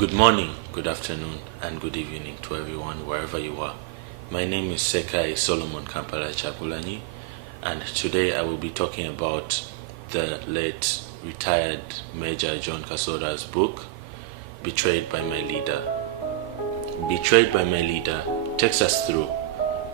Good morning, good afternoon, and good evening to everyone wherever you are. My name is Sekai Solomon Kampala Ayina, and today I will be talking about the late retired Major John Kasora's book, Betrayed by My Leader. Betrayed by My Leader takes us through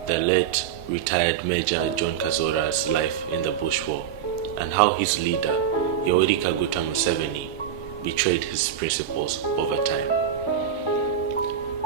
the late retired Major John Kasora's life in the Bush War and how his leader, Yoweri Kaguta Museveni, betrayed his principles over time.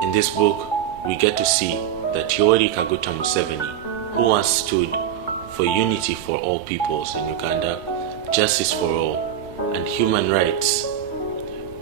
In this book, we get to see that Yoweri Kaguta Museveni, who once stood for unity for all peoples in Uganda, justice for all, and human rights,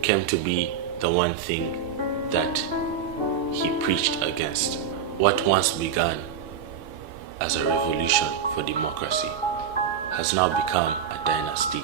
came to be the one thing that he preached against. What once began as a revolution for democracy has now become a dynasty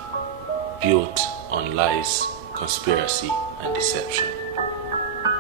built on lies, conspiracy, and deception.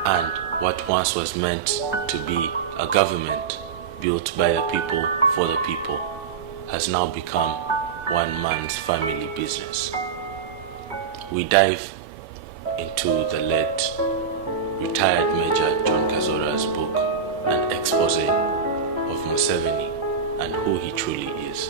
And what once was meant to be a government built by the people for the people has now become one man's family business. We dive into the late retired Major John Kasora's book, an expose of Museveni and who he truly is.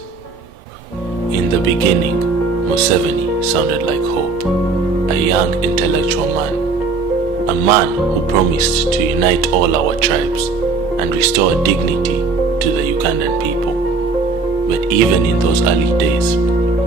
In the beginning, Museveni sounded like hope, a young intellectual man, a man who promised to unite all our tribes and restore dignity to the Ugandan people. But even in those early days,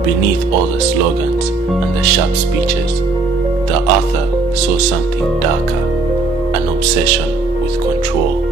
beneath all the slogans and the sharp speeches, the author saw something darker, an obsession with control.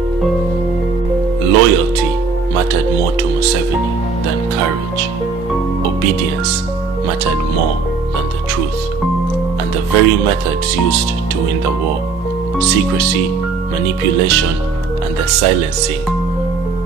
Loyalty mattered more to Museveni than courage. Obedience mattered more than the truth. And the very methods used to win the war, secrecy, manipulation, and the silencing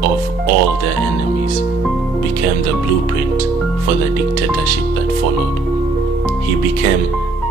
of all their enemies, became the blueprint for the dictatorship that followed. He became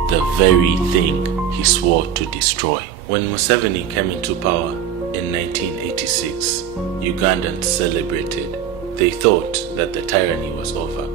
the very thing he swore to destroy. When Museveni came into power in 1986, Ugandans celebrated. They thought that the tyranny was over.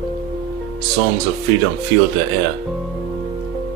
Songs of freedom filled the air,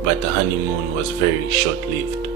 but the honeymoon was very short-lived.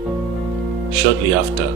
Shortly after,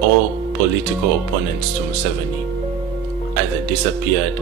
all political opponents to Museveni either disappeared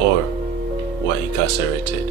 or were incarcerated.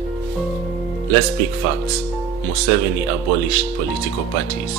Let's speak facts. Museveni abolished political parties.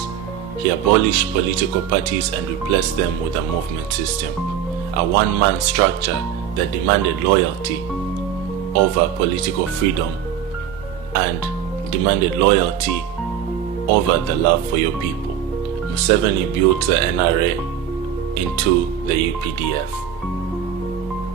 He abolished political parties and replaced them with a movement system, a one-man structure that demanded loyalty over political freedom and demanded loyalty over the love for your people. Museveni built the NRA into the UPDF,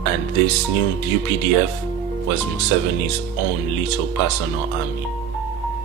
and this new UPDF was Museveni's own little personal army,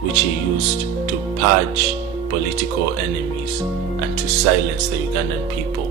which he used to purge political enemies and to silence the Ugandan people.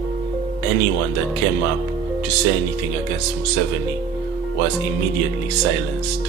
Anyone that came up to say anything against Museveni was immediately silenced.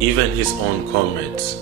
Even his own comrades,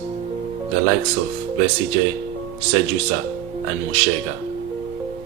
the likes of Besigye, Sejusa, and Mushega,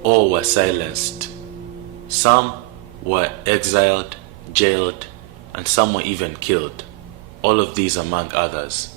all were silenced. Some were exiled, jailed, and some were even killed. All of these among others.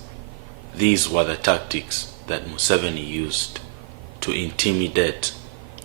These were the tactics that Museveni used to intimidate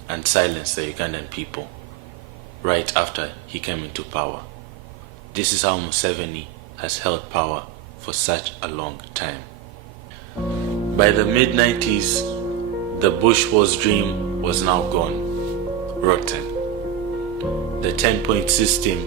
and silence the Ugandan people right after he came into power. This is how Museveni has held power for such a long time. By the mid-90s, the Bush Wars dream was now gone, rotten. The 10-point system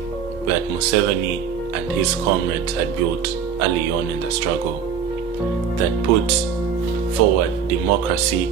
that Museveni and his comrades had built early on in the struggle, that put forward democracy,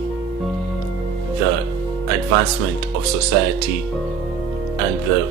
the advancement of society, and the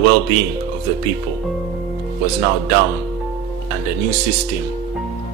well-being of the people, was now down, and a new system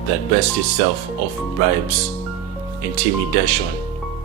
that based itself off bribes, intimidation,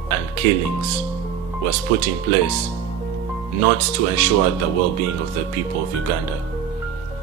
and killings was put in place, not to ensure the well-being of the people of Uganda,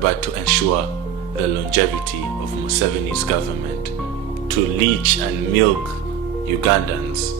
but to ensure the longevity of Museveni's government, to leech and milk Ugandans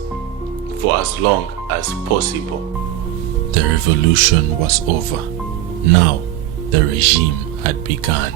for as long as possible. The revolution was over. Now the regime had begun.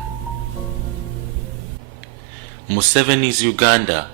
Museveni's Uganda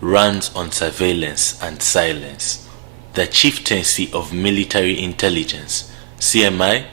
runs on surveillance and silence. The Chieftaincy of Military Intelligence, CMI,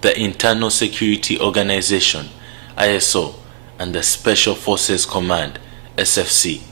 the Internal Security Organization, ISO, and the Special Forces Command, SFC,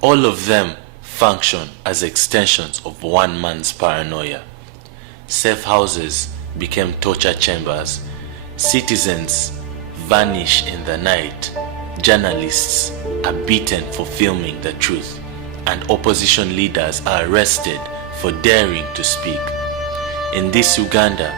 all of them function as extensions of one man's paranoia. Safe houses became torture chambers, citizens vanish in the night, journalists are beaten for filming the truth, and opposition leaders are arrested for daring to speak. In this Uganda,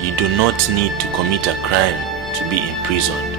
you do not need to commit a crime to be imprisoned.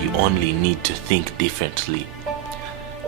You only need to think differently.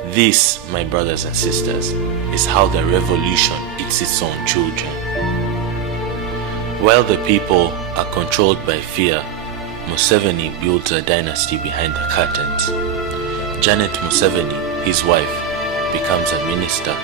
This, my brothers and sisters, is how the revolution eats its own children. While the people are controlled by fear, Museveni builds a dynasty behind the curtains. Janet Museveni, his wife, becomes a minister.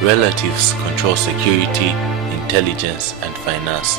Relatives control security, intelligence, and finance,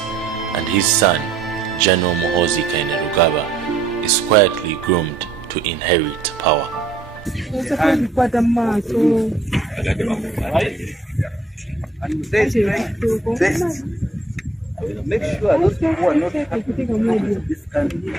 and his son, General Muhoozi Kainerugaba, is quietly groomed to inherit power. Make sure those people are not in this country.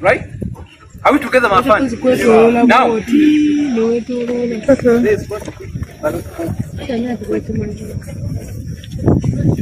Right? Are we together, my friend? Now.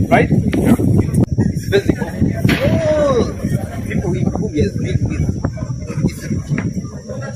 Right? It's physical. All people whom he has been with.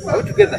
Are we together?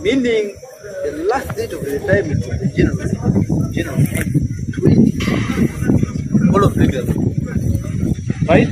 Meaning the last date of the retirement of the general 20. All of them, right?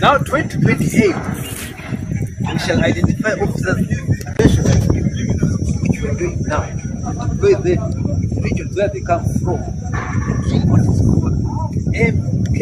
Now 2028, we shall identify officers which we are doing now. Where the regions where they come from, what is called MK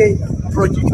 project.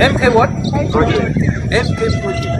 MK what? Project. MK project.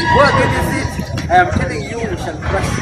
Go against it. I am telling you, we shall crush you.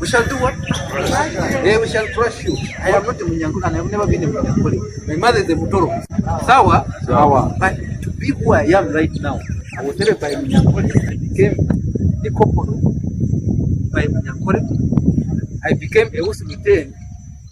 We shall do what? Yeah, we shall crush you. I am not a Munyankole and I have never been a Munyankole. My mother is a Mutoro. Sawa. But to be who I am right now, I was raised by Munyankole. I became a Koporo by Munyankole. I became a Usumiten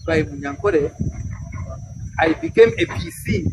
by Munyankole. I became a PC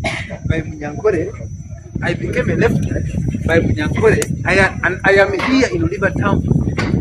by Munyankole. I became a lieutenant by Munyankole. I am here in Oliver Town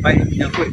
by Munyankole.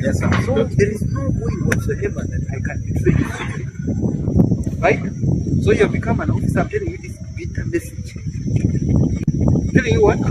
Yes, sir. So there is no way whatsoever that I can betray you. Right? So you have become an officer. I'm telling you this bitter message. I'm telling you what? A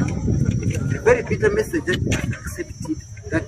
very bitter message that you have accepted. That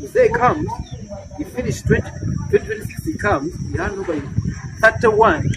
if they comes, he finished 2026, he comes, he hand over in 31,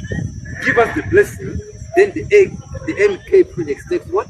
give us the blessing, then the MK project takes what?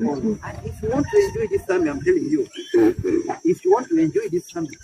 And if you want to enjoy this summit, I'm telling you, if you want to enjoy this summit,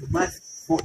you must vote.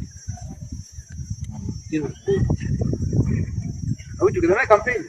Are we together? Campaign?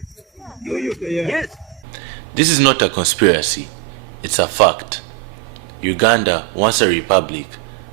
Yes. This is not a conspiracy, it's a fact. Uganda, once a republic,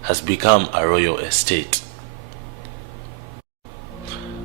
has become a royal estate.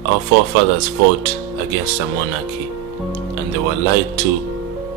Our forefathers fought against a monarchy, and they were lied to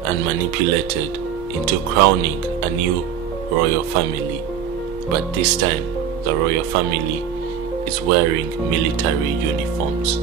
and manipulated into crowning a new royal family. But this time, the royal family is wearing military uniforms.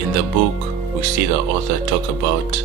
In the book, we see the author talk about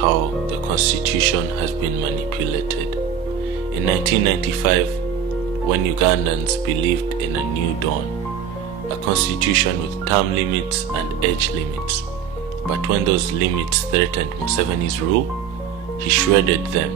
how the constitution has been manipulated. In 1995, when Ugandans believed in a new dawn, a constitution with term limits and age limits. But when those limits threatened Museveni's rule, he shredded them.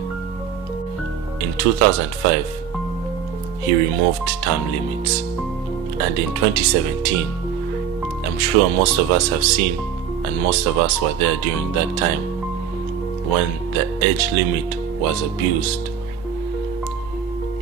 In 2005, he removed term limits. And in 2017, I'm sure most of us have seen, and most of us were there during that time, when the age limit was abused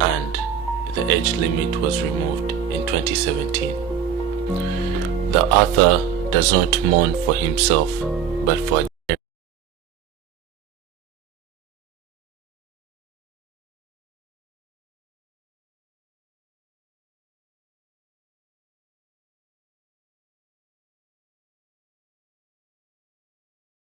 and the age limit was removed in 2017. The author does not mourn for himself, but for